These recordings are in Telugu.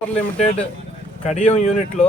లిమిటెడ్ కడియం యూనిట్లో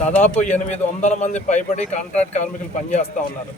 దాదాపు 800 మంది పైబడి కాంట్రాక్ట్ కార్మికులు పనిచేస్తూ ఉన్నారు.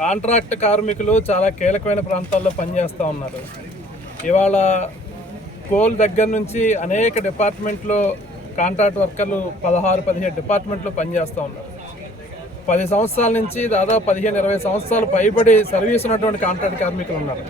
కాంట్రాక్ట్ కార్మికులు చాలా కీలకమైన ప్రాంతాల్లో పనిచేస్తూ ఉన్నారు. ఇవాళ కోల్ దగ్గర నుంచి అనేక డిపార్ట్మెంట్లో కాంట్రాక్ట్ వర్కర్లు 16-17 డిపార్ట్మెంట్లో పనిచేస్తూ ఉన్నారు. 10 సంవత్సరాల నుంచి దాదాపు 15-20 సంవత్సరాలు పైబడి సర్వీస్ ఉన్నటువంటి కాంట్రాక్ట్ కార్మికులు ఉన్నారు.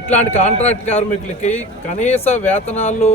ఇట్లాంటి కాంట్రాక్ట్ కార్మికులకి కనీస వేతనాలు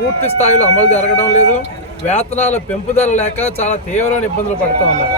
పూర్తి స్థాయిలో అమలు జరగడం లేదు. వేతనాల పెంపుదల లేక చాలా తీవ్రమైన ఇబ్బందులు పడుతూ ఉన్నారు.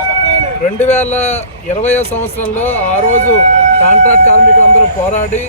2020 సంవత్సరంలో ఆ రోజు కాంట్రాక్ట్ కార్మికులందరూ పోరాడి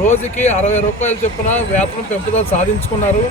రోజుకి 60 రూపాయలు చొప్పున వేతనం పెంపుదల సాధించుకున్నారు.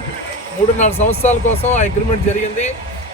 3.5 సంవత్సరాల కోసం ఆ అగ్రిమెంట్ జరిగింది.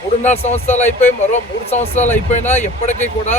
3.5 సంవత్సరాలు అయిపోయి మరో 3 సంవత్సరాలు అయిపోయినా ఇప్పటికీ కూడా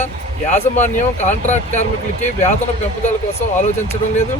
యాజమాన్యం కాంట్రాక్ట్ కార్మికులకి వేతన పెంపుదల కోసం ఆలోచించడం లేదు.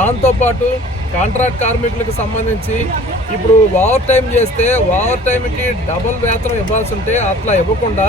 దాంతోపాటు కాంట్రాక్ట్ కార్మికులకు సంబంధించి ఇప్పుడు ఓవర్ టైం చేస్తే ఓవర్ టైంకి డబుల్ వేతనం ఇవ్వాల్సి ఉంటే అట్లా ఇవ్వకుండా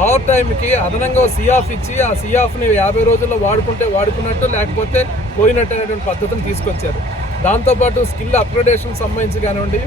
ఓవర్ టైంకి అదనంగా సిఆఫ్ ఇచ్చి ఆ సిఆఫ్ని 50 రోజుల్లో వాడుకుంటే వాడుకున్నట్టు లేకపోతే పోయినట్టు అనేటువంటి పద్ధతిని తీసుకొచ్చారు. దాంతోపాటు స్కిల్ అప్గ్రేడేషన్ సంబంధించి కానివ్వండి,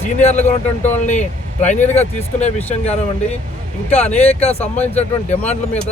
సీనియర్లుగా ఉన్నటువంటి వాళ్ళని ట్రైనీలుగా తీసుకునే విషయం కానివ్వండి, ఇంకా అనేక సంబంధించినటువంటి డిమాండ్ల మీద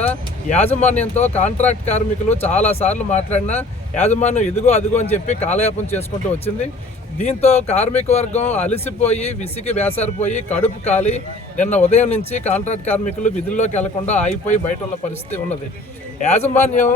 యాజమాన్యంతో కాంట్రాక్ట్ కార్మికులు చాలాసార్లు మాట్లాడినా యాజమాన్యం ఇదిగో అదిగో అని చెప్పి కాలయాపన చేసుకుంటూ వచ్చింది. దీంతో కార్మిక వర్గం అలసిపోయి విసిగి వేసారిపోయి కడుపు కాలి నిన్న ఉదయం నుంచి కాంట్రాక్ట్ కార్మికులు విధుల్లోకి వెళ్లకుండా ఆగిపోయి బయట ఉన్న పరిస్థితి ఉన్నది. యాజమాన్యం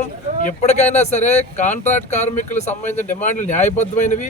ఎప్పటికైనా సరే కాంట్రాక్ట్ కార్మికులకు సంబంధించిన డిమాండ్లు న్యాయబద్ధమైనవి,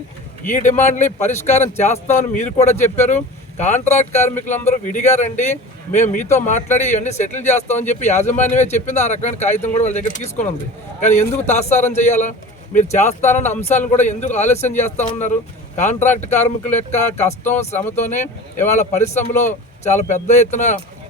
ఈ డిమాండ్ని పరిష్కారం చేస్తామని మీరు కూడా చెప్పారు. కాంట్రాక్ట్ కార్మికులందరూ విడిగా రండి, మేము మీతో మాట్లాడి ఇవన్నీ సెటిల్ చేస్తామని చెప్పి యాజమాన్యమే చెప్పింది. ఆ రకమైన కాగితం కూడా వాళ్ళ దగ్గర తీసుకుని ఉంది. కానీ ఎందుకు తాత్సారం చేయాలా? మీరు చేస్తారన్న అంశాలను కూడా ఎందుకు ఆలస్యం చేస్తూ ఉన్నారు? కాంట్రాక్ట్ కార్మికుల యొక్క కష్టం శ్రమతోనే ఇవాళ పరిశ్రమలో చాలా పెద్ద ఎత్తున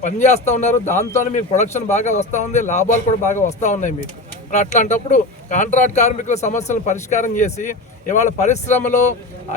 పనిచేస్తూ ఉన్నారు. దాంతోనే మీకు ప్రొడక్షన్ బాగా వస్తూ ఉంది, లాభాలు కూడా బాగా వస్తూ ఉన్నాయి మీకు. మరి అట్లాంటప్పుడు కాంట్రాక్ట్ కార్మికుల సమస్యలను పరిష్కారం చేసి ఇవాళ పరిశ్రమలో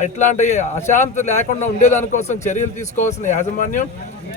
ఇట్లాంటి అశాంతి లేకుండా ఉండేదానికోసం చర్యలు తీసుకోవాల్సిన యాజమాన్యం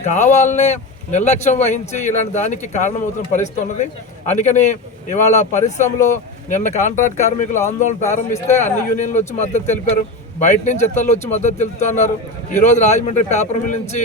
కావాలనే నిర్లక్ష్యం వహించి ఇలాంటి దానికి కారణమవుతున్న పరిస్థితి ఉన్నది. అందుకని ఇవాళ పరిశ్రమలో నిన్న కాంట్రాక్ట్ కార్మికులు ఆందోళన ప్రారంభిస్తే అన్ని యూనియన్లు వచ్చి మద్దతు తెలిపారు. బయట నుంచి ఇతరులు వచ్చి మద్దతు తెలుపుతున్నారు. ఈరోజు రాజమండ్రి పేపర్ మిల్ నుంచి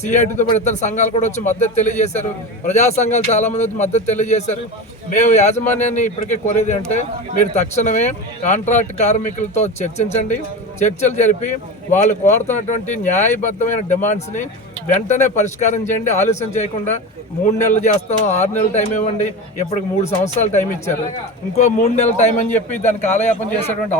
సిఐటితో పాటు ఇతర సంఘాలు కూడా వచ్చి మద్దతు తెలియజేశారు. ప్రజా సంఘాలు చాలామంది వచ్చి మద్దతు తెలియజేశారు. మేము యాజమాన్యాన్ని ఇప్పటికే కోరేది అంటే మీరు తక్షణమే కాంట్రాక్ట్ కార్మికులతో చర్చించండి. చర్చలు జరిపి వాళ్ళు కోరుతున్నటువంటి న్యాయబద్ధమైన డిమాండ్స్ని వెంటనే పరిష్కారం చేయండి. ఆలస్యం చేయకుండా 3 నెలలు చేస్తాం, 6 నెలల టైం ఇవ్వండి. ఇప్పటికి 3 సంవత్సరాలు టైం ఇచ్చారు. ఇంకో 3 నెలల టైం అని చెప్పి దాన్ని కాలయాపన చేసేటువంటి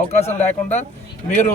అవకాశం లేకుండా మీరు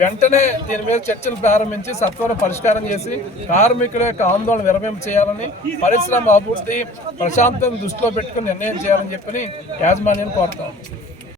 వెంటనే దీని మీద చర్చలు ప్రారంభించి సత్వర పరిష్కారం చేసి కార్మికుల యొక్క ఆందోళన విరమింప చేయాలని, పరిశ్రమ అభివృద్ధి ప్రశాంతతను దృష్టిలో పెట్టుకుని నిర్ణయం చేయాలని చెప్పి యాజమాన్యాన్ని కోరుతాం.